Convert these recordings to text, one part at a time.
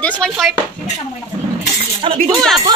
this one part. Ano, video siya? Po!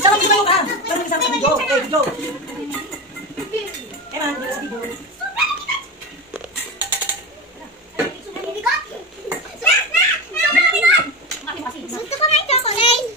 Sama video ka! Sama isang video! Video! Man, video sa video. Gusto ko ng chocolate!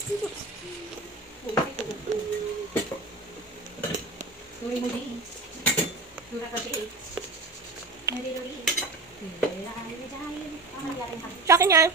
Sa akin yan.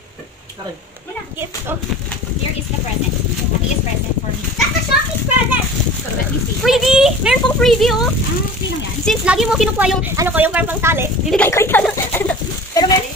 Okay. Gift. Oh. Here is the present. He is present for me. That's the Shopee present! So let me see. Freebie! Meron pong freebie, oh! Okay lang yan. Since lagi mo kinukuha yung, ano ko, yung parang pang tali, bibigay ko ikaw ng, pero meron,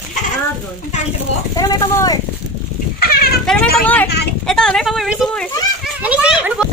Doon. Ang tali sa buho? pero meron pa more. Pero meron pa more. Ito, meron pa more, meron pa more. Let me see! Ano po?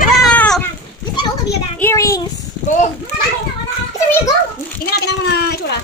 Wow! This can also be a bag. Earrings. Go! It's a real gold. Tingnan natin ang mga itsura.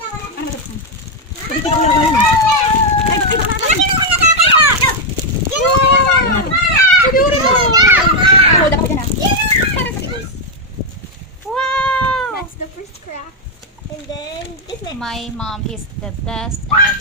Ano ba ito? Hindi ko lang gawin. Hold up ko dyan ah. Wow! That's the first crack. And then, this next. My mom is the best and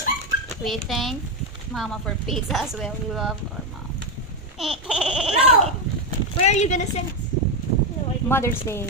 we thank Mama for pizza as well. We love our mom. No! Where are you gonna send us? No idea. Mother's Day.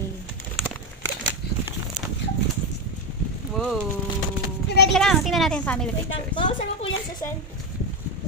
Whoa. You ready? Teka lang, tingnan natin family Wait lang. pictures. Bawasan mo po yan sa send.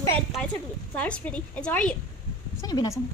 Red, flowers are blue. Flowers pretty. And so are you. Saan yung binasa mo?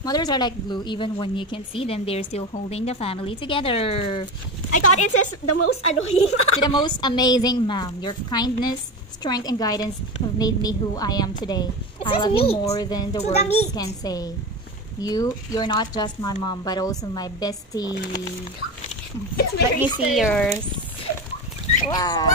Mothers are like glue. Even when you can't see them, they're still holding the family together. I thought it says the most annoying. To the most amazing mom, your kindness, strength, and guidance have made me who I am today. It I says love you meat. more than the To the words meat. can say. You're not just my mom, but also my bestie. It's Let me see yours. Wow!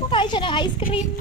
Mukha siya ng ice cream.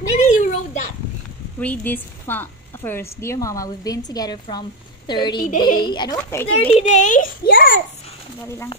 Maybe you wrote that. Read this first. Dear Mama, we've been together from 30 30 days. days. Ano? 30 30 days? days? Yes! Dali lang.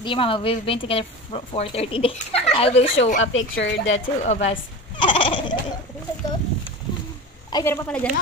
Dear Mama, we've been together for 30 days. I will show a picture, the two of us. Ay, meron pa pala dyan.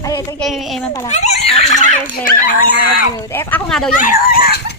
Ay, ito kay Eman pala. Happy Mother's Day. I love you. Eh, ako nga daw yun eh.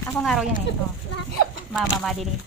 Ako nga raw yan eh. Oh. Mama, madilim.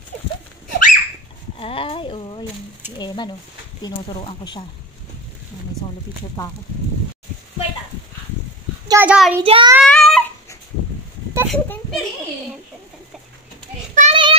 Ay, oh, yung si Eman, oh. Tinuturuan ko siya. May solo picture pa ako. Wait up. Jajari jar! Pare!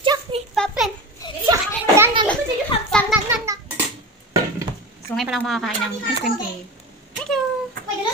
Johnny Papen! So, ngayon pala ako makakain ng ice cream cake. Thank you! Wait, the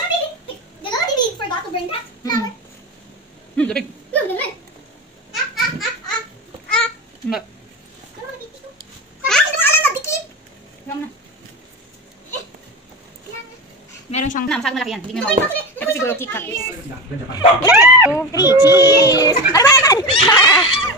little baby forgot to bring that flower. Labig. Look, the man. Hindi. Come on, baby. Hindi mo alam na, dikit. Alam na. Meron siyang masyadong malaki yan. Hindi mo maubos. Ito siguro KitKat. 2, 3, cheers! Ano ba naman?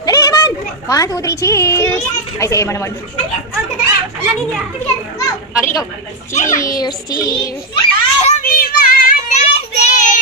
Dali, Eman! 1, 2, 3, cheers! Ay, si Eman naman. Alanin niya. Go! Dali, go! Cheers! Cheers! Happy Mother's Day!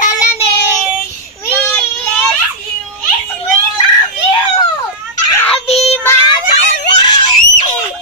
Lalaning! We bless you! We love you! Happy Mother's Day!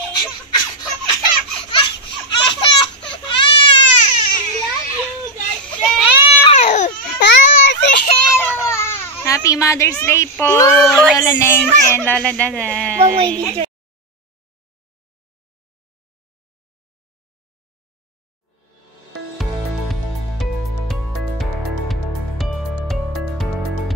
Happy Mother's Day po, Lola Neng and Lola Dada.